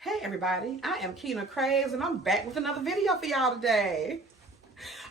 Hey everybody, I am Kina Kraves and I'm back with another video for y'all today.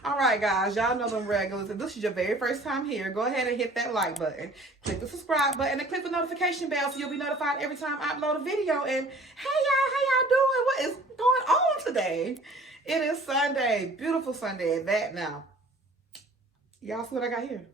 Alright guys, y'all know them regulars. If this is your very first time here, go ahead and hit that like button, click the subscribe button, and click the notification bell so you'll be notified every time I upload a video. And hey y'all, how y'all doing? What is going on today? It is Sunday, beautiful Sunday at that now. Y'all see what I got here?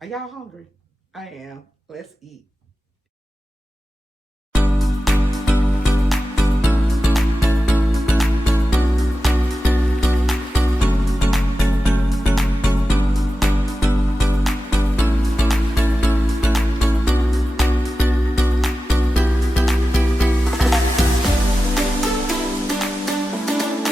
Are y'all hungry? I am. Let's eat.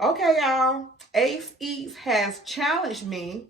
Okay, y'all. Ace Eats has challenged me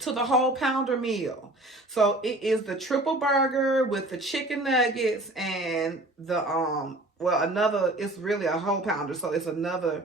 to the whole pounder meal. So it is the triple burger with the chicken nuggets and the another, it's really a whole pounder. So it's another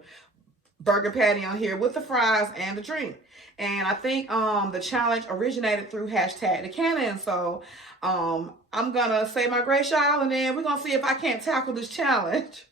burger patty on here with the fries and the drink. And I think the challenge originated through hashtag the cannon. So I'm gonna say my grace, y'all, and then we're gonna see if I can't tackle this challenge.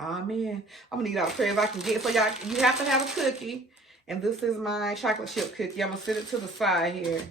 Amen. I'm gonna need all the prayers I can get. So y'all, you have to have a cookie. And this is my chocolate chip cookie. I'm gonna set it to the side here.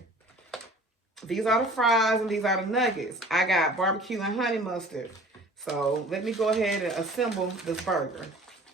These are the fries and these are the nuggets. I got barbecue and honey mustard. So let me go ahead and assemble this burger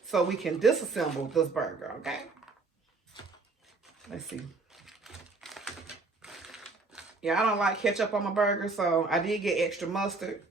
so we can disassemble this burger, okay? Let's see. Yeah, I don't like ketchup on my burger, so I did get extra mustard.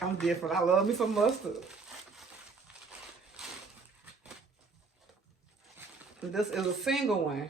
I'm different. I love me some mustard. This is a single one.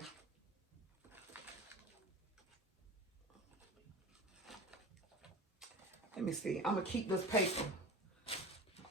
Let me see. I'm going to keep this paper.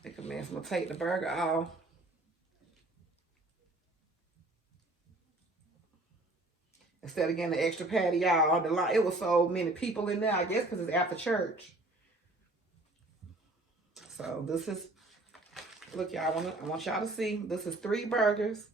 Make a mess. I'm going to take the burger off. Instead of getting the extra patty, y'all. It was so many people in there, I guess, because it's after church. So this is, look, y'all, I want y'all to see. This is 3 burgers.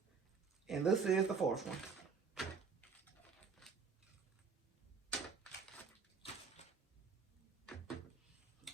And this is the 4th one.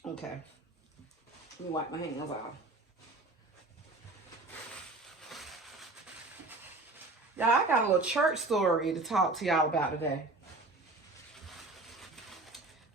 Okay. Let me wipe my hands off. Y'all, I got a little church story to talk to y'all about today.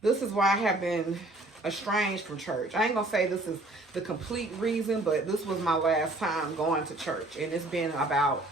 This is why I have been estranged from church. I ain't gonna say this is the complete reason, but this was my last time going to church. And it's been about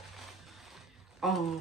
yeah,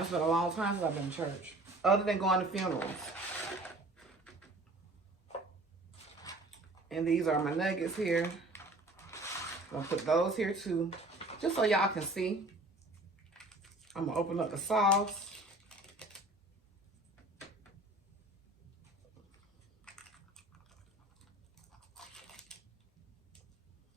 it's been a long time since I've been to church. Other than going to funerals. And these are my nuggets here. I'm gonna put those here too. Just so y'all can see. I'm gonna open up the sauce.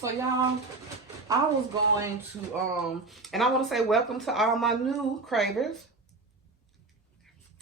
So y'all, I was going to, and I want to say welcome to all my new Kravers.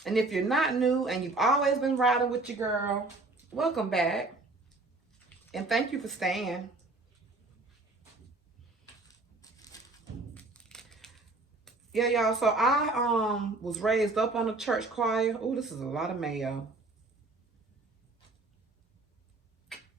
And if you're not new and you've always been riding with your girl, welcome back. And thank you for staying. Yeah, y'all, so I was raised up on a church choir. Oh, this is a lot of mayo.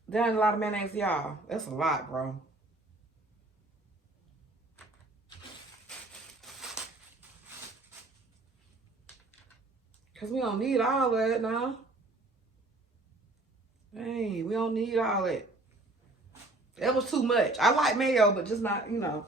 There ain't a lot of mayonnaise, y'all. That's a lot, bro. Because we don't need all that now. Hey, we don't need all that. That was too much. I like mayo, but just not, you know.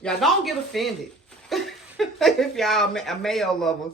Y'all don't get offended. If y'all a mayo lover.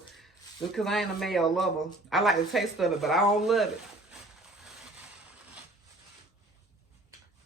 Because I ain't a mayo lover. I like the taste of it, but I don't love it.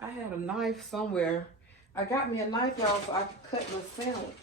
I had a knife somewhere. I got me a knife, y'all, so I could cut my sandwich.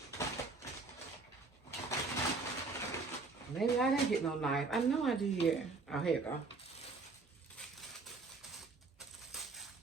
Maybe I didn't get no knife. I know I did. Oh, here you go.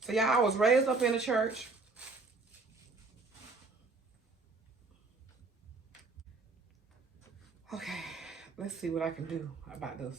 So, y'all, I was raised up in a church. Okay, let's see what I can do about this.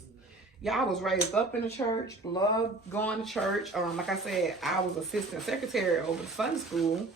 Yeah, I was raised up in the church, loved going to church. Like I said, I was assistant secretary over the Sunday school.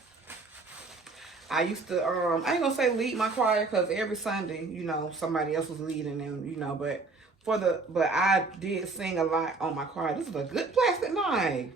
I used to, I ain't gonna say lead my choir because every Sunday, you know, somebody else was leading them, you know, but I did sing a lot on my choir. This is a good plastic knife.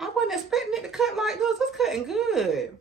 I wasn't expecting it to cut like this. It's cutting good.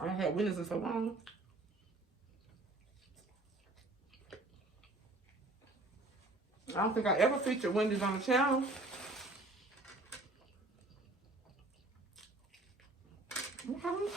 I ain't had Wendy's in so long. I don't think I ever featured Wendy's on the channel. Okay.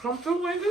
Come through, Wendy.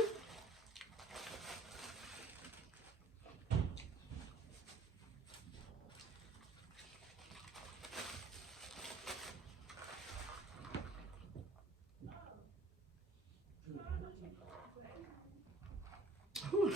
Whew.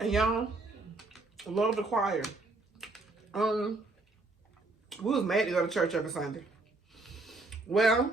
And y'all, love the choir. We was made to go to church every Sunday. Well,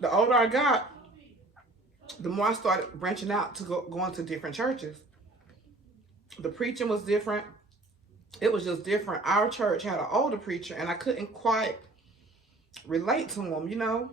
the older I got, the more I started branching out to going to different churches. The preaching was different. It was just different. Our church had an older preacher, and I couldn't quite relate to him, you know.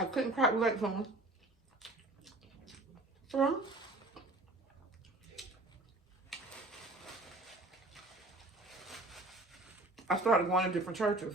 I couldn't quite relate to him. So I started going to different churches.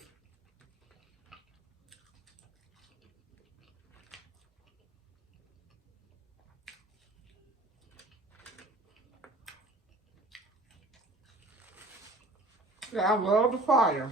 Yeah, I love the choir.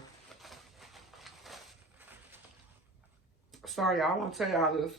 Sorry, y'all, I want to tell y'all this.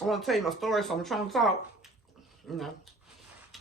I want to tell you my story, so I'm trying to talk, you know.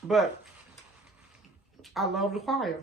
But I love the choir.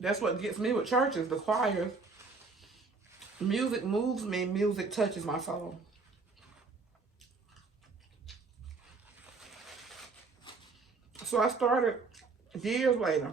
That's what gets me with churches, the choir. Music moves me, music touches my soul. So I started years later.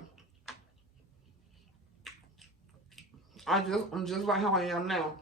I'm just like how I am now.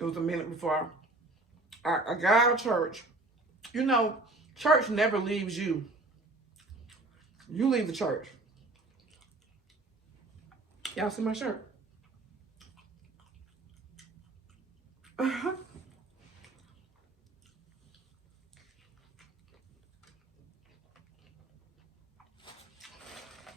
It was a minute before I got out of church. You know, church never leaves you. You leave the church. Y'all see my shirt?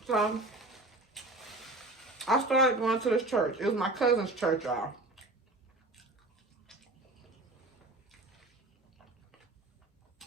So I started going to this church. It was my cousin's church, y'all.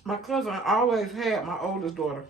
My cousin always had my oldest daughter.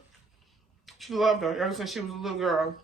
She loved her ever since she was a little girl.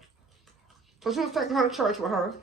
So she was taking her to church with her.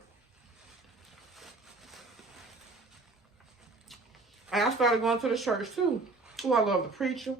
And I started going to the church too. Oh, I love the preacher.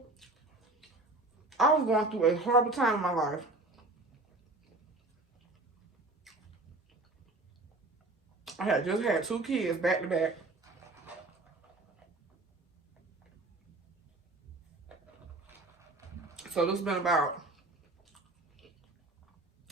I was going through a horrible time in my life. I had just had 2 kids back to back. So this has been about,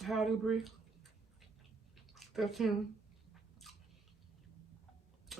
how old is Bree? 15.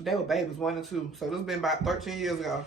They were babies, 1 and 2. So this has been about 13 years ago.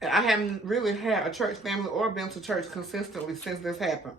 And I haven't really had a church family or been to church consistently since this happened.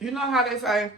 You know how they say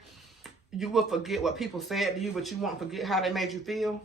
you will forget what people said to you, but you won't forget how they made you feel?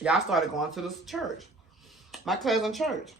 Y'all started going to this church. My cousin's church.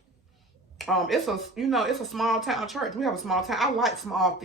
It's a small town church. We have a small town. I like small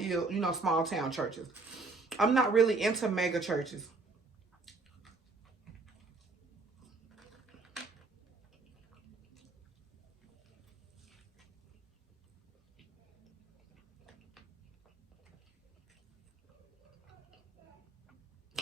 town churches. I'm not really into mega churches.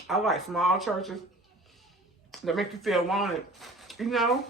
I like small churches that make you feel wanted. You know,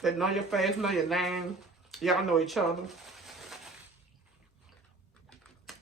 that know your face, know your name. Y'all know each other.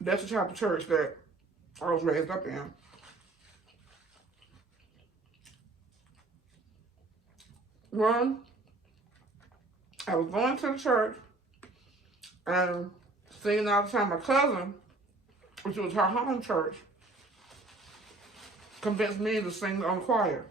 That's the type of church that I was raised up in. One, I was going to the church and singing all the time. My cousin, which was her home church, convinced me to sing on choir.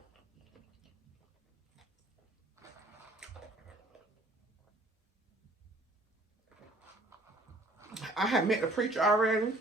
I had met the preacher already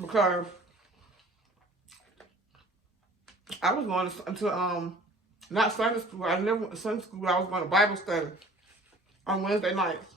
because I was going to not Sunday school. I never went to Sunday school. I was going to Bible study on Wednesday nights.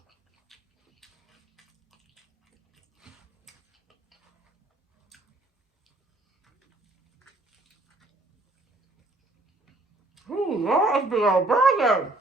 Ooh, Lord, that's a big old burger.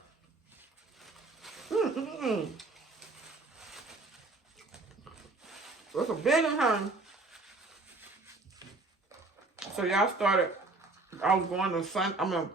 That's a big one. So y'all started, I was going to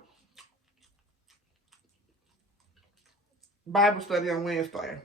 Bible study on Wednesday.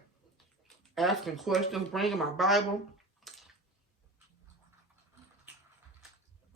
Asking questions, bringing my Bible.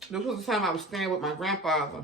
This was the time I was staying with my grandfather.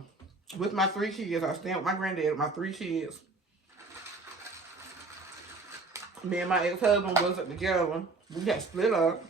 With my 3 kids. I was staying with my granddad with my 3 kids. Me and my ex-husband wasn't together. We got split up.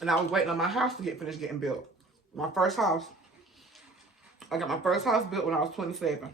And I was waiting on my house to get finished getting built. My first house. I got my first house built when I was 27.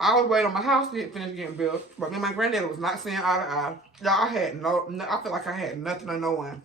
I was waiting on my house to get finished getting built. But me and my granddad was not seeing eye to eye. Y'all, I feel like I had nothing or no one.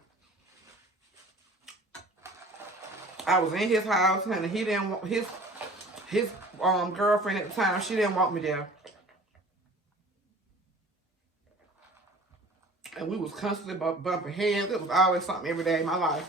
I was in his house and he didn't want his girlfriend at the time, she didn't want me there. And we was constantly bumping heads. It was always something every day in my life.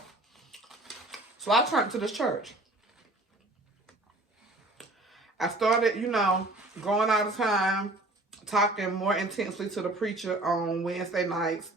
So I turned to this church. I started, going all the time, talking more intensely to the preacher on Wednesday nights.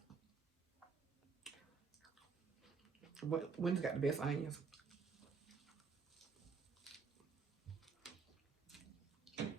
Wendy's got the best onions.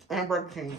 And Burger King.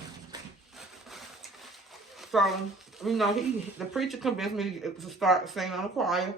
So, the preacher convinced me to start singing on the choir.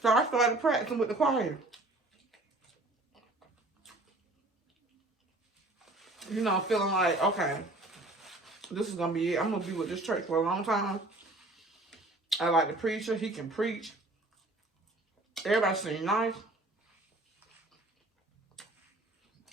So I started practicing with the choir. Feeling like, okay, this is going to be it. I'm going to be with this church for a long time. I like the preacher. He can preach. Everybody seems nice.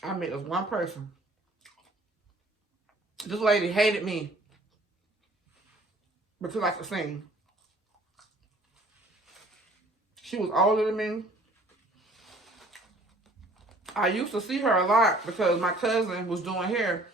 I met this one person. This lady hated me because I could sing. She was older than me. I used to see her a lot because my cousin was doing hair.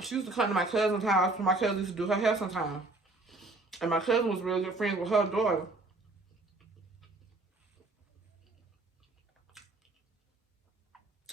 She used to come to my cousin's house when my cousin used to do her hair sometimes. And my cousin was really good friends with her daughter.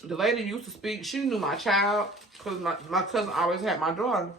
The lady used to speak. She knew my child because my cousin always had my daughter.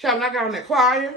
When I got in that choir,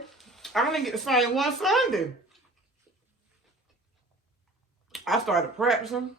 I didn't get to sing one Sunday. I started practicing.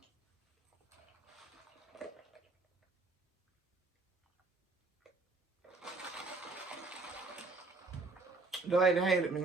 The lady hated me.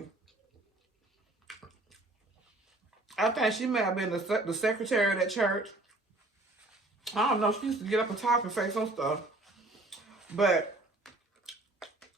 I think she may have been the secretary of that church. I don't know. She used to get up and talk and say some stuff. But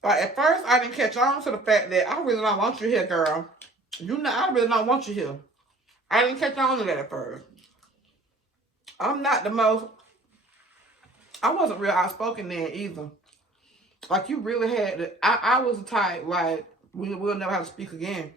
at first, I didn't catch on to the fact that I really don't want you here, girl. I really don't want you here. I didn't catch on to that at first. I'm not the most... I wasn't real outspoken then either. Like, you really had to... I was the type, like, we'll never have to speak again.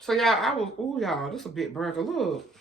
So, y'all, I was... Ooh, y'all, this is a big burger. Look.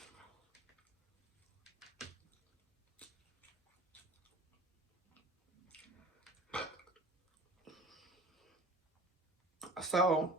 So,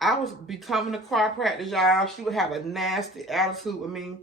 I was becoming a choir practice, y'all. She would have a nasty attitude with me.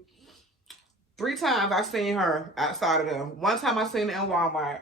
3 times I seen her outside of them. One time I seen her in Walmart.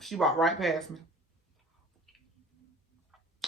She walked right past me.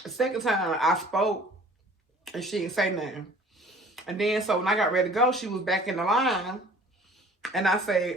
The second time I spoke and she didn't say nothing. And then so when I got ready to go, she was back in the line. And I say,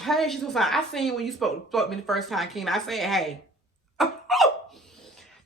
Hey, she's so fine. I seen when you spoke to me the first time, Kina. I said, hey.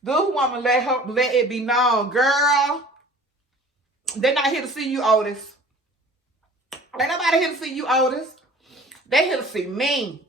This woman let it be known, girl. They're not here to see you, Otis. Ain't nobody here to see you, Otis. They here to see me.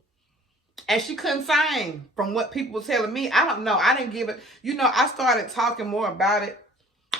And she couldn't sing from what people were telling me. I don't know. I didn't give it. You know, I started talking more about it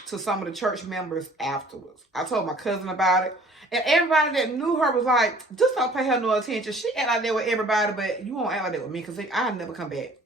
to some of the church members afterwards. I told my cousin about it. And everybody that knew her was like, just don't pay her no attention. She act like that with everybody, but you won't act like that with me because I'll never come back.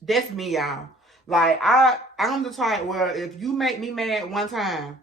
That's me, y'all. Like, I'm the type where if you make me mad one time,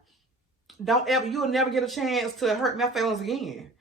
you'll never get a chance to hurt my feelings again.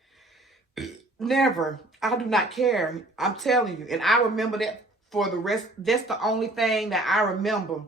Never. I do not care. I'm telling you. And I remember that for the rest. That's the only thing that I remember.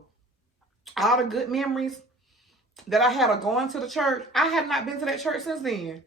All the good memories that I had of going to the church, I have not been to that church since then.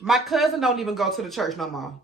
My cousin don't even go to the church no more.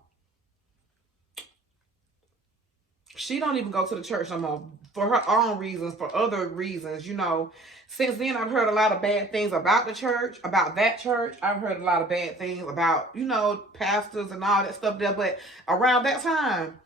She don't even go to the church no more for her own reasons, for other reasons, you know. Since then, I've heard a lot of bad things about the church, about that church. I've heard a lot of bad things about, you know, pastors and all that stuff there. But around that time,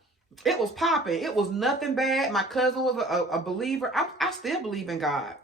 it was popping. It was nothing bad. My cousin was a believer. I still believe in God.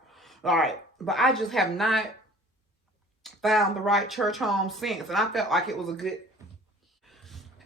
All right. But I just have not found the right church home since. And I felt like it was a good.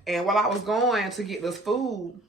And while I was going to get this food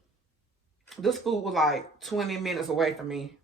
was like 20 minutes away from me.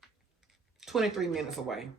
23 minutes away.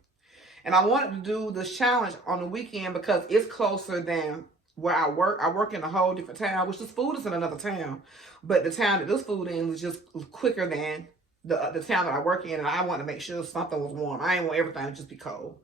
And I wanted to do this challenge on the weekend because it's closer than where I work. I work in a whole different town, which this food is in another town. But the town that this food in is just quicker than the town that I work in. And I wanted to make sure something was warm. I didn't want everything to just be cold.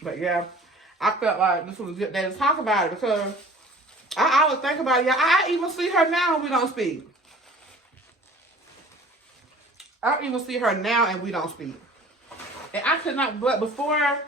But yeah, I felt like this was a good day to talk about it because I always think about it. Yeah, I even see her now and we don't speak. I even see her now and we don't speak. And I could not, but before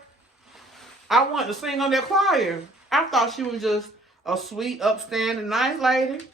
I wanted to sing on that choir, I thought she was just a sweet, upstanding, nice lady.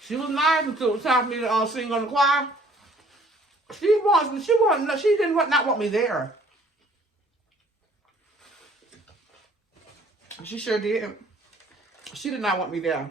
She was nice until it was time for me to sing on the choir. She didn't not want me there. She sure did. She did not want me there.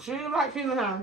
She didn't like Kina, huh?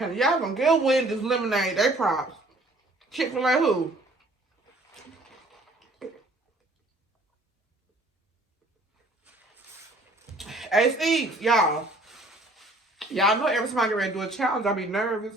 And y'all gonna give Wendy's lemonade. They props. Chick-fil-A who? It's Eve, y'all. Y'all know every time I get ready to do a challenge, I be nervous.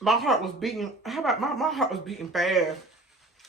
My heart was beating. How about my heart was beating fast.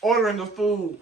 Ordering the food.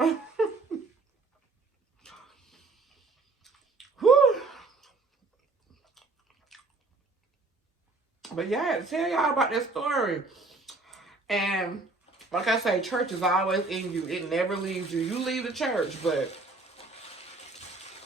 Whew. But yeah, I had to tell y'all about that story. And like I say, church is always in you. It never leaves you. You leave the church, but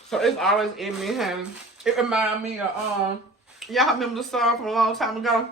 so it's always in me, honey. It reminds me of y'all remember the song from a long time ago?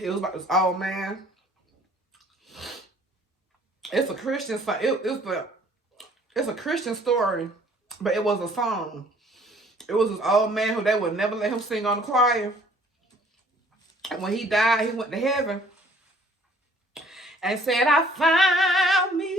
It was about this old man. It's a Christian song. It's a Christian story, but it was a song. It was this old man who they would never let him sing on the choir. And when he died, he went to heaven and said, I found me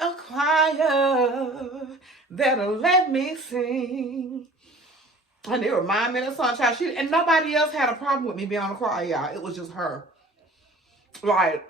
a choir that'll let me sing. And it reminded me of the song, child. And nobody else had a problem with me being on the choir, y'all. It was just her. Like,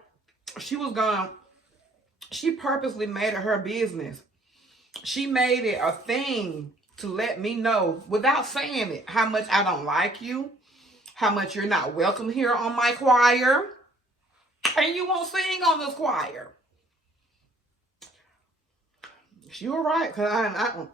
she purposely made it her business. She made it a thing to let me know, without saying it, how much I don't like you, how much you're not welcome here on my choir, and you won't sing on this choir. She was right, because I never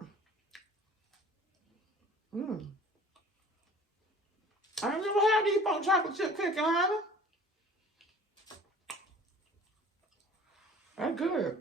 had these folk chocolate chip cookie, honey. That's good.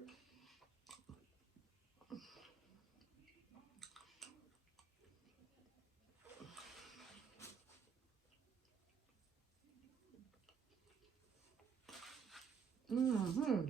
Mm-hmm.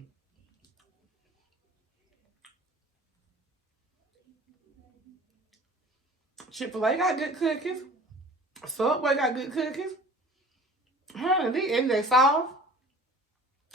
Chick-fil-A got good cookies. Subway got good cookies. Honey, they in their sauce.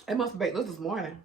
They must have baked this morning.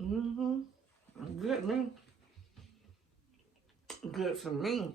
Mm-hmm. Good me. Good for me.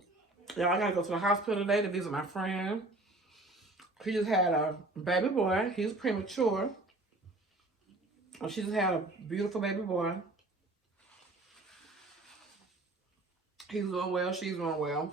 Y'all, I gotta go to the hospital today to visit my friend. She just had a baby boy. He's premature. She just had a beautiful baby boy. He's doing well. She's doing well.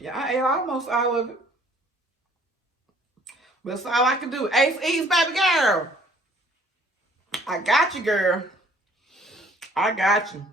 Yeah, I ate almost all of it. But that's all I can do. Ace East, baby girl. I got you, girl. I got you.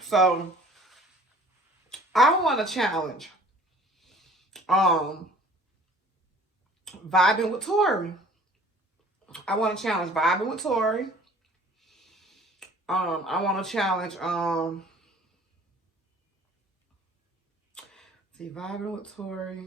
So, I want to challenge vibing with Tori. I want to challenge vibing with Tori. I want to challenge see, vibing with Tori.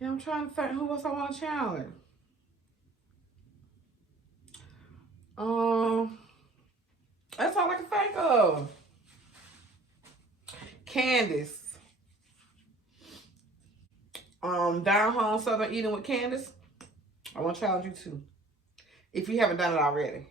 Yeah, I'm trying to think who else I want to challenge. That's all I can think of. Candace. Down home Southern Eating with Candace. I want to challenge you too, if you haven't done it already.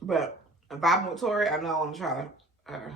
But vibing with Tori, I know I want to try her.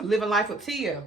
Living life with Tia.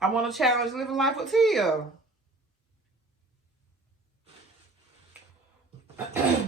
I want to challenge living life with Tia.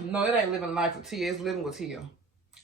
No, it ain't living life with Tia. It's living with Tia.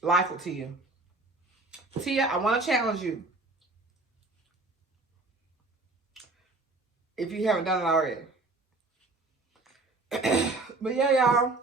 Life with Tia. Tia, I want to challenge you. If you haven't done it already. But yeah, y'all.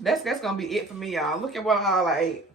That's going to be it for me, y'all. Look at what all I ate.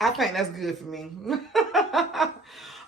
I think that's good for me.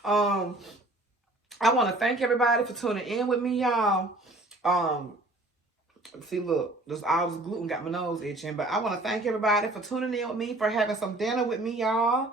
I want to thank everybody for tuning in with me, y'all. See, look, this all this gluten got my nose itching. But I want to thank everybody for tuning in with me, for having some dinner with me, y'all.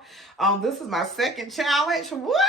This is my second challenge. What?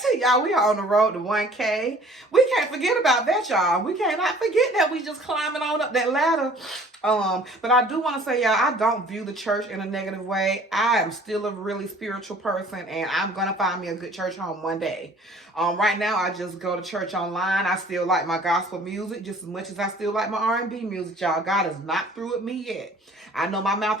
Y'all, we are on the road to 1K. We can't forget about that, y'all. We cannot forget that we just climbing on up that ladder. But I do want to say, y'all, I don't view the church in a negative way. I am still a really spiritual person, and I'm going to find me a good church home one day. Right now, I just go to church online. I still like my gospel music just as much as I still like my R&B music, y'all. God is not through with me yet. I know my mouth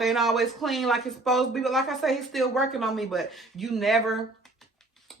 ain't always clean like it's supposed to be, but like I say, he's still working on me. But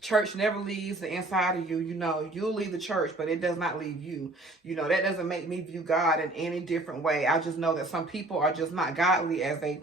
church never leaves the inside of you. You know, you'll leave the church, but it does not leave you. You know, that doesn't make me view God in any different way. I just know that some people are just not godly as they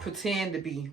pretend to be.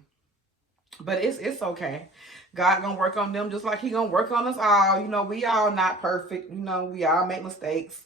But it's okay. God gonna work on them just like he gonna work on us all. You know, we all not perfect. You know, we all make mistakes.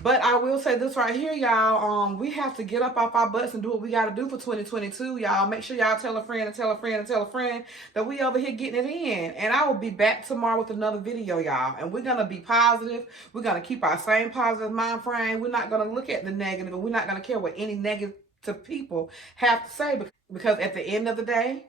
But I will say this right here, y'all. We have to get up off our butts and do what we got to do for 2022, y'all. Make sure y'all tell a friend and tell a friend and tell a friend that we over here getting it in. And I will be back tomorrow with another video, y'all. And we're going to be positive. We're going to keep our same positive mind frame. We're not going to look at the negative, and we're not going to care what any negative people have to say. Because at the end of the day,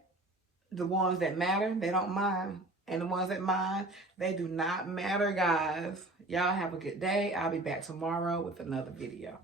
the ones that matter, they don't mind. And the ones that mind, they do not matter, guys. Y'all have a good day. I'll be back tomorrow with another video.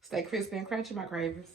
Stay crispy and crunchy, my Kravers.